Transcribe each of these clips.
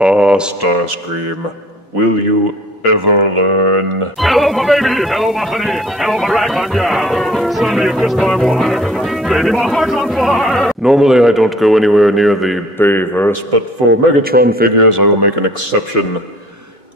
Ah, Starscream, will you ever learn? Hello, my baby! Hello, my honey! Hello, my ragtime gal! Son, you've kissed my wife! Baby, my heart's on fire! Normally I don't go anywhere near the Bayverse, but for Megatron figures I will make an exception.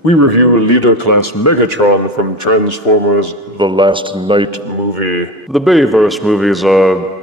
We review Leader Class Megatron from Transformers The Last Night movie. The Bayverse movies are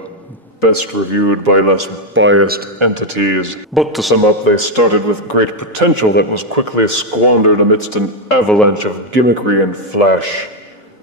best reviewed by less biased entities, but to sum up, they started with great potential that was quickly squandered amidst an avalanche of gimmickry and flash,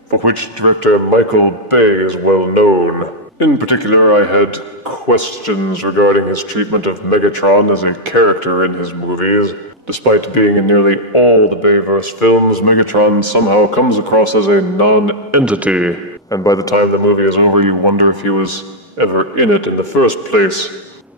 for which director Michael Bay is well known. In particular, I had questions regarding his treatment of Megatron as a character in his movies. Despite being in nearly all the Bayverse films, Megatron somehow comes across as a non-entity, and by the time the movie is over, you wonder if he was ever in it in the first place.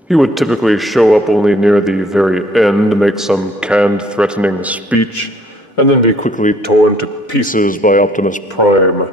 He would typically show up only near the very end, make some canned, threatening speech, and then be quickly torn to pieces by Optimus Prime.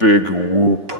Big whoop.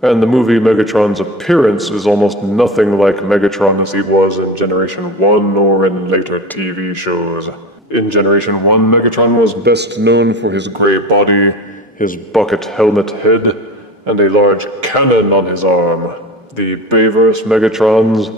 And the movie Megatron's appearance is almost nothing like Megatron as he was in Generation 1 or in later TV shows. In Generation 1, Megatron was best known for his gray body, his bucket helmet head, and a large cannon on his arm. The Bayverse Megatrons,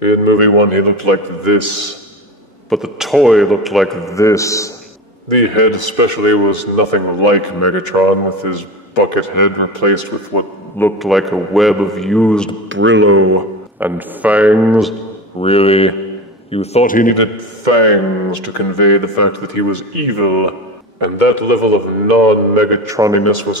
in movie 1 he looked like this, but the toy looked like this. The head especially was nothing like Megatron, with his bucket head replaced with what looked like a web of used Brillo. And fangs? Really? You thought he needed fangs to convey the fact that he was evil? And that level of non-Megatroniness was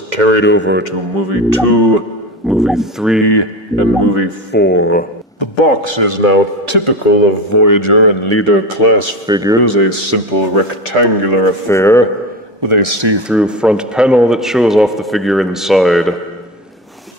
carried over to movie 2, movie 3, and movie 4. The box is now typical of Voyager and Leader class figures, a simple rectangular affair, with a see-through front panel that shows off the figure inside.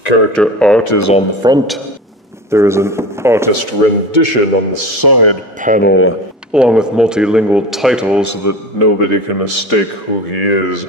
Character art is on the front. There is an artist rendition on the side panel, along with multilingual titles so that nobody can mistake who he is.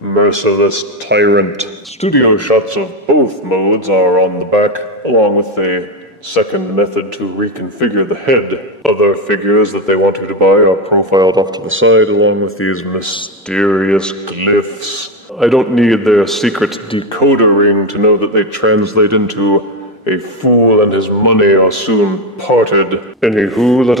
Merciless Tyrant. Studio shots of both modes are on the back, along with a second method to reconfigure the head. Other figures that they want you to buy are profiled off to the side, along with these mysterious glyphs. I don't need their secret decoder ring to know that they translate into "A fool and his money are soon parted." Anywho, let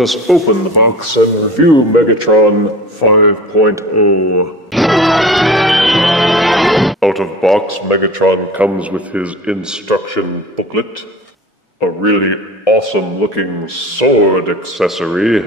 us open the box and review Megatron 5.0. Out of box, Megatron comes with his instruction booklet, a really awesome looking sword accessory.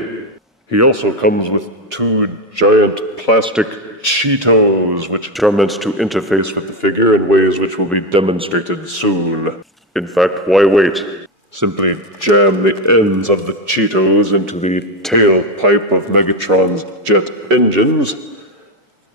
He also comes with 2 giant plastic Cheetos, which are meant to interface with the figure in ways which will be demonstrated soon. In fact, why wait? Simply jam the ends of the Cheetos into the tailpipe of Megatron's jet engines,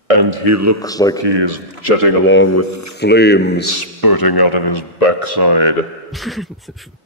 and he looks like he's jetting along with flames spurting out of his backside.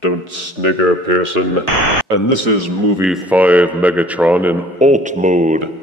Don't snigger, Pearson. And this is Movie 5 Megatron in Alt Mode,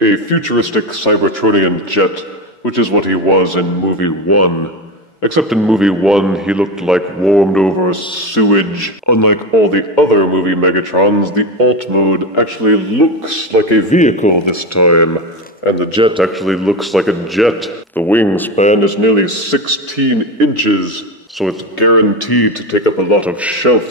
a futuristic Cybertronian jet, which is what he was in Movie 1. Except in movie 1, he looked like warmed over sewage. Unlike all the other movie Megatrons, the Alt Mode actually looks like a vehicle this time. And the jet actually looks like a jet. The wingspan is nearly 16 inches, so it's guaranteed to take up a lot of shelf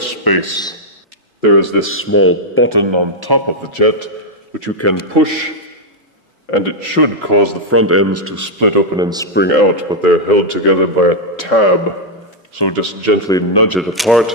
space. There is this small button on top of the jet, which you can push, and it should cause the front ends to split open and spring out, but they're held together by a tab. So just gently nudge it apart,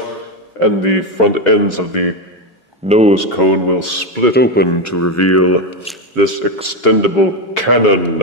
and the front ends of the nose cone will split open to reveal this extendable cannon.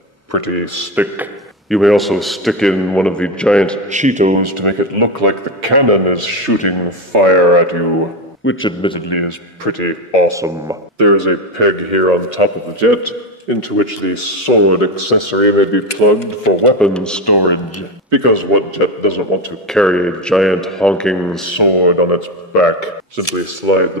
Pretty slick. You may also stick in one of the giant Cheetos to make it look like the cannon is shooting fire at you, which admittedly is pretty awesome. There is a peg here on top of the jet, into which the sword accessory may be plugged for weapon storage, because what jet doesn't want to carry a giant honking sword on its back? Simply slide the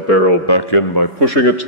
barrel back in by pushing it,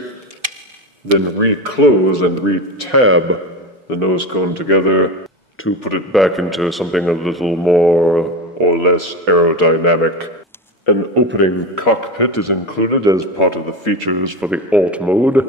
then reclose and re-tab the nose cone together to put it back into something a little more or less aerodynamic. An opening cockpit is included as part of the features for the Alt Mode,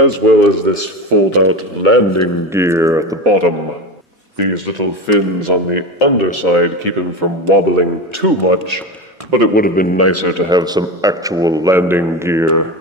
as well as this fold-out landing gear at the bottom. These little fins on the underside keep him from wobbling too much, but it would have been nicer to have some actual landing gear.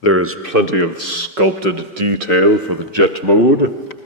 There is plenty of sculpted detail for the jet mode,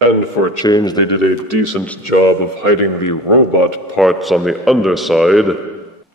and for a change they did a decent job of hiding the robot parts on the underside,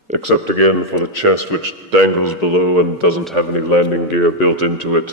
except again for the chest, which dangles below and doesn't have any landing gear built into it.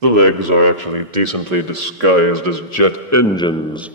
The legs are actually decently disguised as jet engines,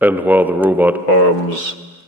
and while the robot arms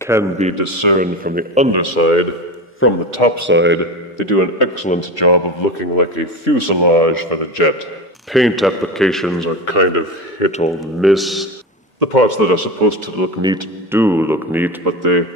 can be discerned from the underside, from the top side, they do an excellent job of looking like a fuselage for the jet. Paint applications are kind of hit or miss. The parts that are supposed to look neat do look neat, but they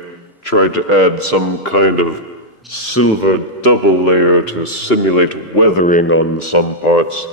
tried to add some kind of silver double layer to simulate weathering on some parts,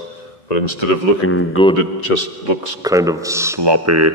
but instead of looking good, it just looks kind of sloppy.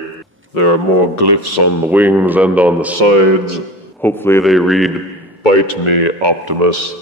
There are more glyphs on the wings and on the sides. Hopefully they read, "Bite me, Optimus."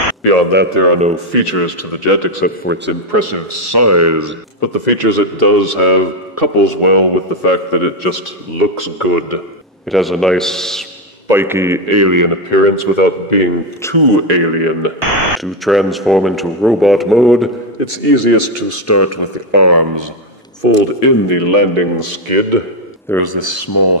Beyond that, there are no features to the jet except for its impressive size, but the features it does have couples well with the fact that it just looks good. It has a nice spiky alien appearance without being too alien. To transform into robot mode, it's easiest to start with the arms. Fold in the landing skid. There's this small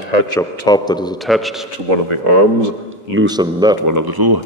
hatch up top that is attached to one of the arms. Loosen that one a little.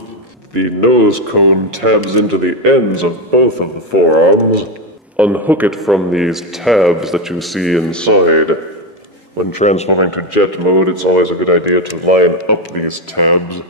The nose cone tabs into the ends of both of the forearms. Unhook it from these tabs that you see inside. When transforming to jet mode, it's always a good idea to line up these tabs,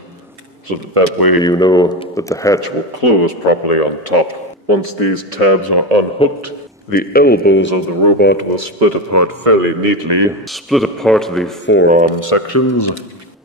so that way you know that the hatch will close properly on top. Once these tabs are unhooked, the elbows of the robot will split apart fairly neatly. Split apart the forearm sections.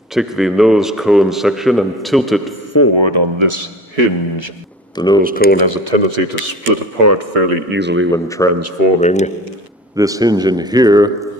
Take the nose cone section and tilt it forward on this hinge. The nose cone has a tendency to split apart fairly easily when transforming. This hinge in here,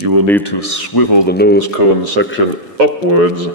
you will need to swivel the nose cone section upwards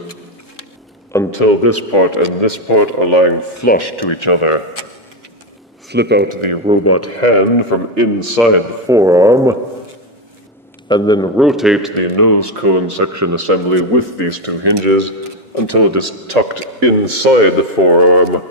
until this part and this part are lying flush to each other. Flip out the robot hand from inside the forearm, and then rotate the nose cone section assembly with these two hinges until it is tucked inside the forearm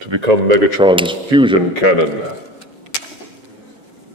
to become Megatron's fusion cannon.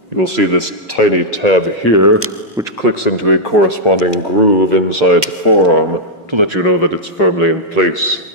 You will see this tiny tab here, which clicks into a corresponding groove inside the forearm to let you know that it's firmly in place.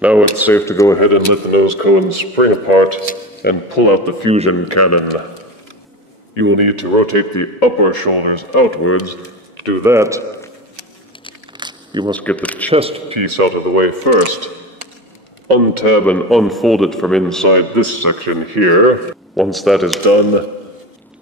Now it's safe to go ahead and let the nose cone spring apart and pull out the fusion cannon. You will need to rotate the upper shoulders outwards. To do that, you must get the chest piece out of the way first. Untab and unfold it from inside this section here. Once that is done,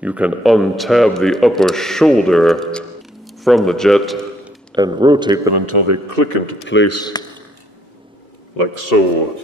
you can untab the upper shoulder from the jet and rotate them until they click into place, like so.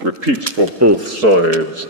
Repeat for both sides.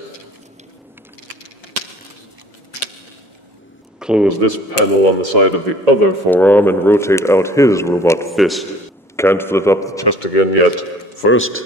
Close this panel on the side of the other forearm and rotate out his robot fist. Can't flip up the chest again yet. First,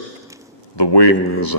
the wings.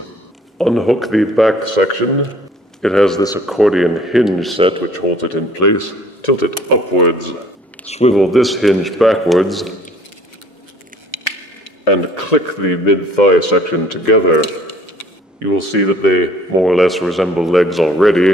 Unhook the back section. It has this accordion hinge set which holds it in place. Tilt it upwards. Swivel this hinge backwards and click the mid-thigh section together. You will see that they more or less resemble legs already.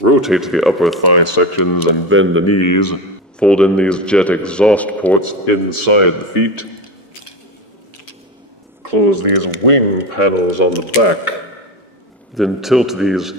Rotate the upper thigh sections and bend the knees. Fold in these jet exhaust ports inside the feet. Close these wing panels on the back. Then tilt these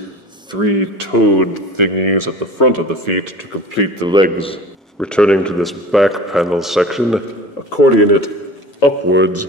three-toed thingies at the front of the feet to complete the legs. Returning to this back panel section, accordion it upwards,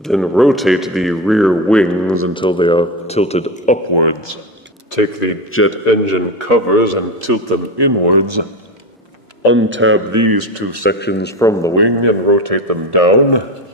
then rotate the rear wings until they are tilted upwards. Take the jet engine covers and tilt them inwards. Untab these two sections from the wing and rotate them down.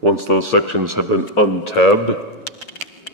Once those sections have been untabbed,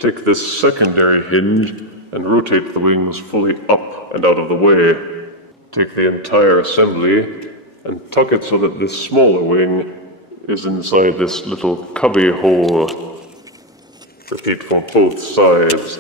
take this secondary hinge and rotate the wings fully up and out of the way. Take the entire assembly and tuck it so that this smaller wing is inside this little cubby hole. Repeat for both sides.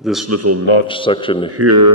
This little notch section here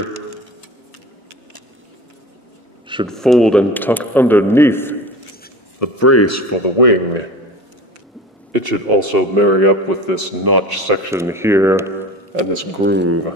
should fold and tuck underneath the brace for the wing. It should also marry up with this notch section here and this groove.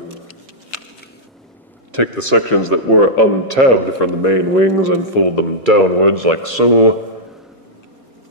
Take the sections that were untabbed from the main wings and fold them downwards like so.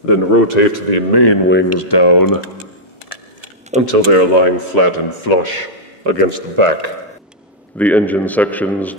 Then rotate the main wings down until they are lying flat and flush against the back. The engine sections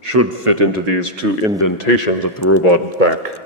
should fit into these two indentations at the robot back.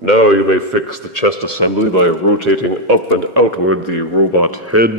Now you may fix the chest assembly by rotating up and outward the robot head.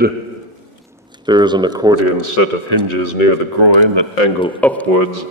There is an accordion set of hinges near the groin that angle upwards,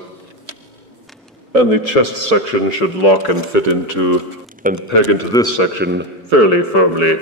and the chest section should lock and fit into and peg into this section fairly firmly.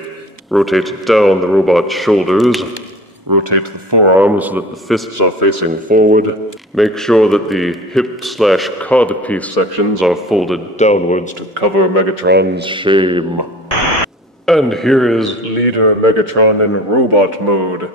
Rotate down the robot's shoulders. Rotate the forearms so that the fists are facing forward. Make sure that the hip/codpiece sections are folded downwards to cover Megatron's shame. And here is Leader Megatron in robot mode.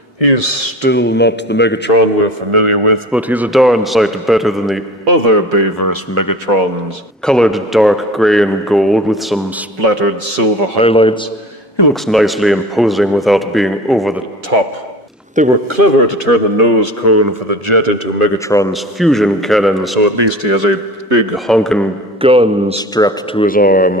He's still not the Megatron we're familiar with, but he's a darn sight better than the other Bayverse Megatrons. Colored dark gray and gold with some splattered silver highlights, he looks nicely imposing without being over the top. They were clever to turn the nose cone for the jet into Megatron's fusion cannon, so at least he has a big honkin' gun strapped to his arm.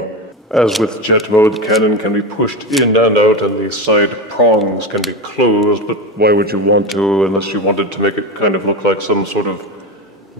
As with jet mode, the cannon can be pushed in and out and the side prongs can be closed, but why would you want to unless you wanted to make it kind of look like some sort of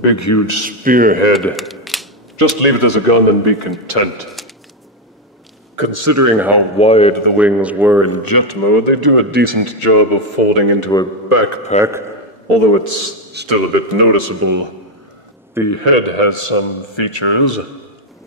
big huge spearhead? Just leave it as a gun and be content. Considering how wide the wings were in jet mode, they do a decent job of folding into a backpack, although it's still a bit noticeable. The head has some features.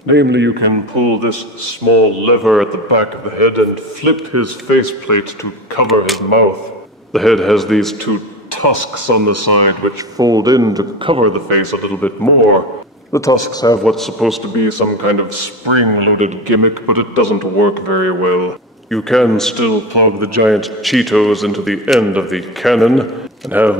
Namely, you can pull this small lever at the back of the head and flip his faceplate to cover his mouth. The head has these two tusks on the side which fold in to cover the face a little bit more. The tusks have what's supposed to be some kind of spring-loaded gimmick, but it doesn't work very well. You can still plug the giant Cheetos into the end of the cannon and have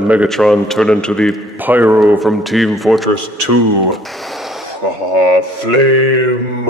Megatron turn into the Pyro from Team Fortress 2. Flame!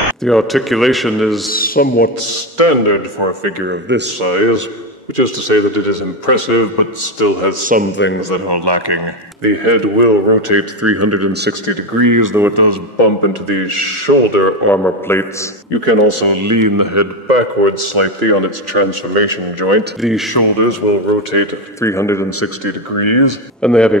The articulation is somewhat standard for a figure of this size, which is to say that it is impressive, but still has some things that are lacking. The head will rotate 360 degrees, though it does bump into the shoulder armor plates. You can also lean the head backwards slightly on its transformation joint. The shoulders will rotate 360 degrees, and they have a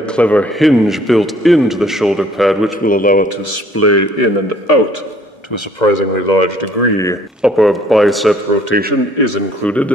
clever hinge built into the shoulder pad, which will allow it to splay in and out to a surprisingly large degree. Upper bicep rotation is included,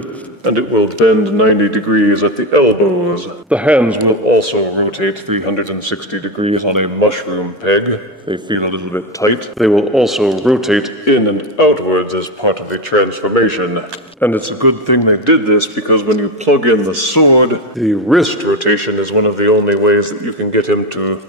and it will bend 90 degrees at the elbows. The hands will also rotate 360 degrees on a mushroom peg. They feel a little bit tight. They will also rotate in and outwards as part of the transformation. And it's a good thing they did this, because when you plug in the sword, the wrist rotation is one of the only ways that you can get him to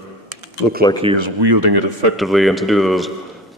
look like he is wielding it effectively and to do those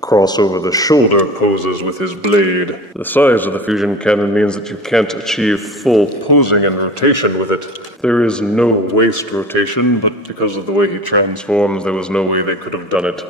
cross over the shoulder poses with his blade. The size of the fusion cannon means that you can't achieve full posing and rotation with it. There is no waist rotation, but because of the way he transforms, there was no way they could have done it.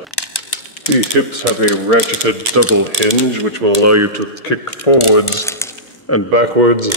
The hips have a ratcheted double hinge, which will allow you to kick forwards and backwards,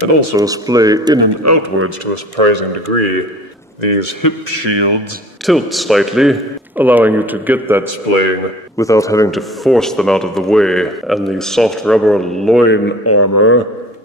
and also splay in and outwards to a surprising degree. These hip shields tilt slightly, allowing you to get that splaying without having to force them out of the way. And the soft rubber loin armor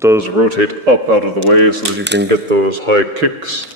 does rotate up out of the way so that you can get those high kicks.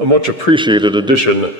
A much appreciated addition,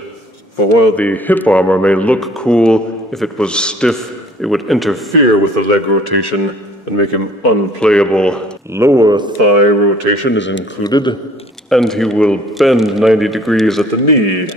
for while the hip armor may look cool, if it was stiff, it would interfere with the leg rotation and make him unplayable. Lower thigh rotation is included, and he will bend 90 degrees at the knee.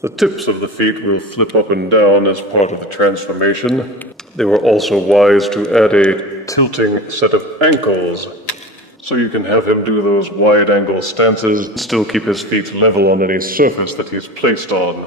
The tips of the feet will flip up and down as part of the transformation. They were also wise to add a tilting set of ankles, so you can have him do those wide-angle stances and still keep his feet level on any surface that he's placed on.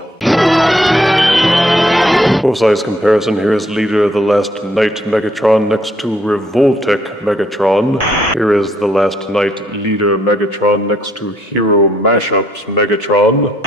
Full-size comparison, here is Leader the Last Knight Megatron next to Revoltech Megatron. Here is the Last Knight Leader Megatron next to Hero Mashups Megatron.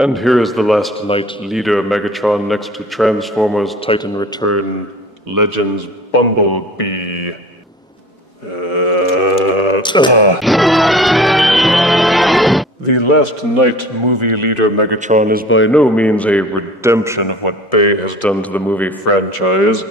And here is the Last Knight Leader Megatron next to Transformers Titan Return Legends Bumblebee. The Last Knight movie Leader Megatron is by no means a redemption of what Bay has done to the movie franchise.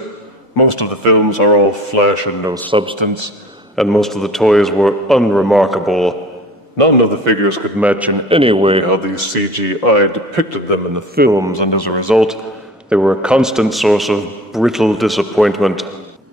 Most of the films are all flash and no substance, and most of the toys were unremarkable. None of the figures could match in any way how the CGI depicted them in the films, and as a result, they were a constant source of brittle disappointment.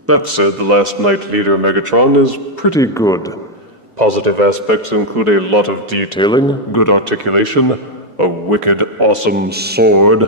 That said, the Last Knight Leader Megatron is pretty good. Positive aspects include a lot of detailing, good articulation, a wicked, awesome sword,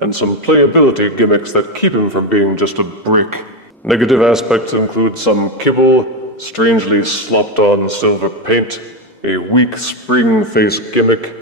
and some playability gimmicks that keep him from being just a brick. Negative aspects include some kibble, strangely slopped-on silver paint, a weak spring face gimmick,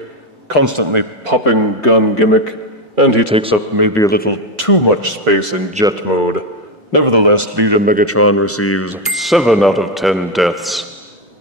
constantly popping gun gimmick, and he takes up maybe a little too much space in jet mode. Nevertheless, Leader Megatron receives 7 out of 10 deaths.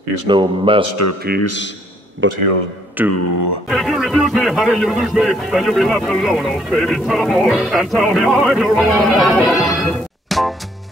He's no masterpiece, but he'll do. If you refuse me, honey, you lose me. Then you'll be left alone, oh baby. Tell them all and tell me I'm your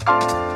own.